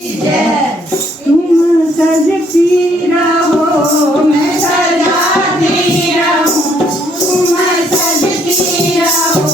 तुम सजती रहो मैं सजाती रहूं, तुम सजती रहो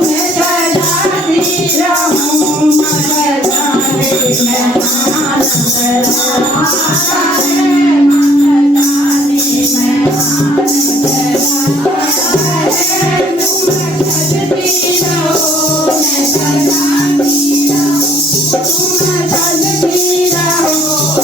मैं सजाती रहूं, मगर जाने मैं आनंद आता है, मगर जाने मैं आनंद आता है। तुम सजती रहो मैं सजाती रहूं, तुम सजती रहो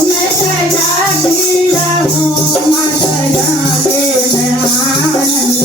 मैं सजाती रहूं, मगर जाने में आनंद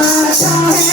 आता है,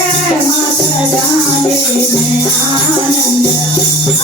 मगर जाने में आनंद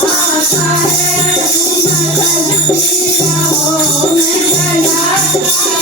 आता है। तुम सजती रहो मैं सजाती रहूं,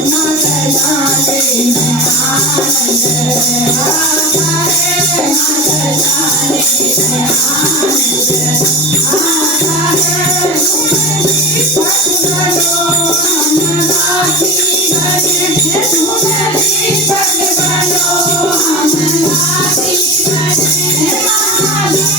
मगर जाने में आनंद आता है, मगर जाने में आनंद आता है। दीपक बनो हम राती बने, तुम दीपक बनो हम राती बने,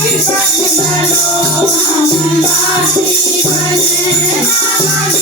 दीपक बनो हम राती बने,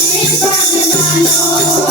दीपक बनो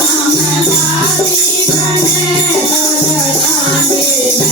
हम राती बने, जाने में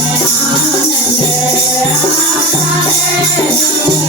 आनंद आता है,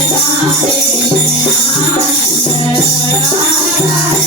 जाने में आनंद आता है।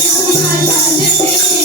तुम सजती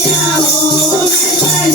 रहो मैं सजाती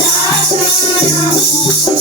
रहूं,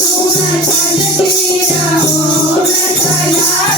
तुम सजती रहो मैं सजाती रहूं, मगर जाने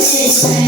में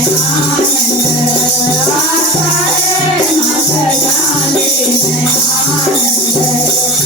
आनंद आता है, मगर जाने में आनंद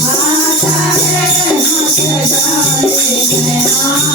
आता है, मगर जाने में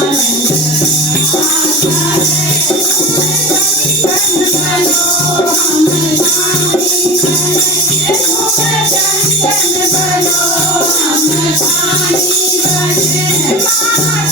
आनंद आता है। तुम चंदन बनो हम रानी बने, चंदन बनो हम रानी बने,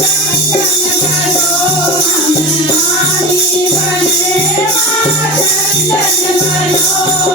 चंदन बनो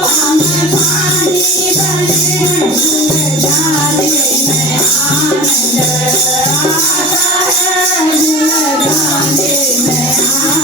हम रानी बने, मगर जाने में आनंद आता है, मगर जाने में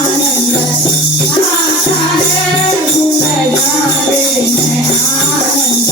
आनंद आता है, मगर जाने में आनंद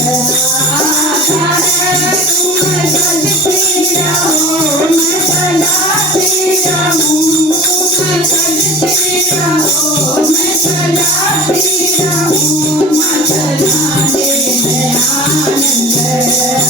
आता है। तुम सजती रहो मैं सजाती रहूं, तुम सजती रहो मैं सजाती रहूं, मगर जाने में आनंद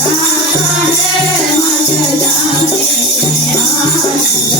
आता है, मगर जाने में आनंद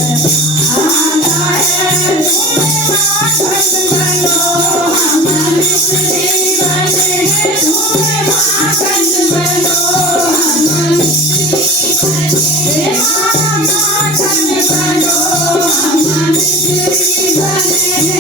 आता है। तुम बनो हम मिस्री बने, तुम माखन बनो हम मिस्री बने, माखन बनो हम मिस्री बने,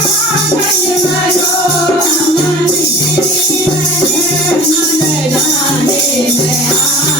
माखन बनो हम मिस्री बने, मगर जाने में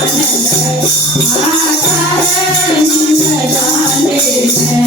आनंद आता है, मगर जाने में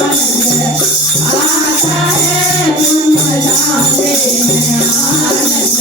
आनंद आता है, मगर जाने में आनंद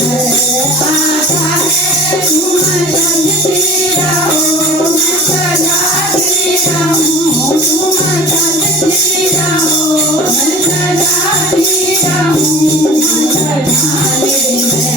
आता है। तुम सजती रहो मैं सजाती रहूं, तुम सजती रहो मैं सजाती रहूं, मगर जाने में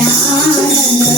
आनंद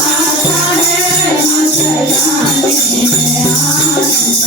आता है, मगर जाने में आनंद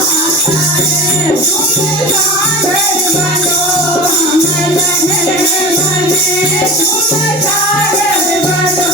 आता है। तुम सागर बनो हम लहर बने, तुम सागर बनो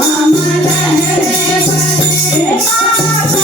हम लहर बने, सागर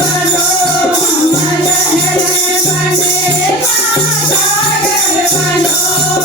बनो हम लहर बने, सागर बनो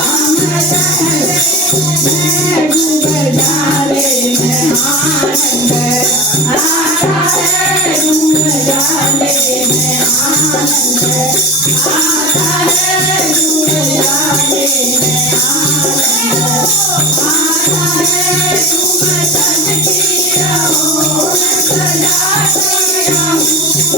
हम लहर बने, डूब जाने में आनंद आता है, डूब जाने में आनंद आता है, डूब जाने में आनंद आता है। तुम सजती रहो मैं सजाती रहूं,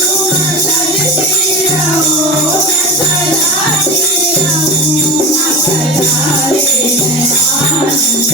तुम सजती रहो मैं सजाती रहूं, मगर जाने में आनंद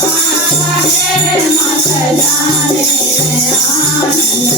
आता है, मगर जाने में आनंद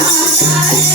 आता है।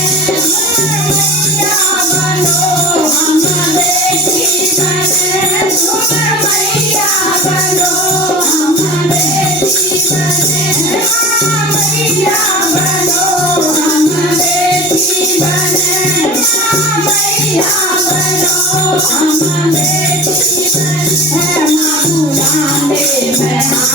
मैया बनो हम बेटी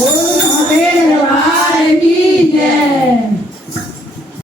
Oh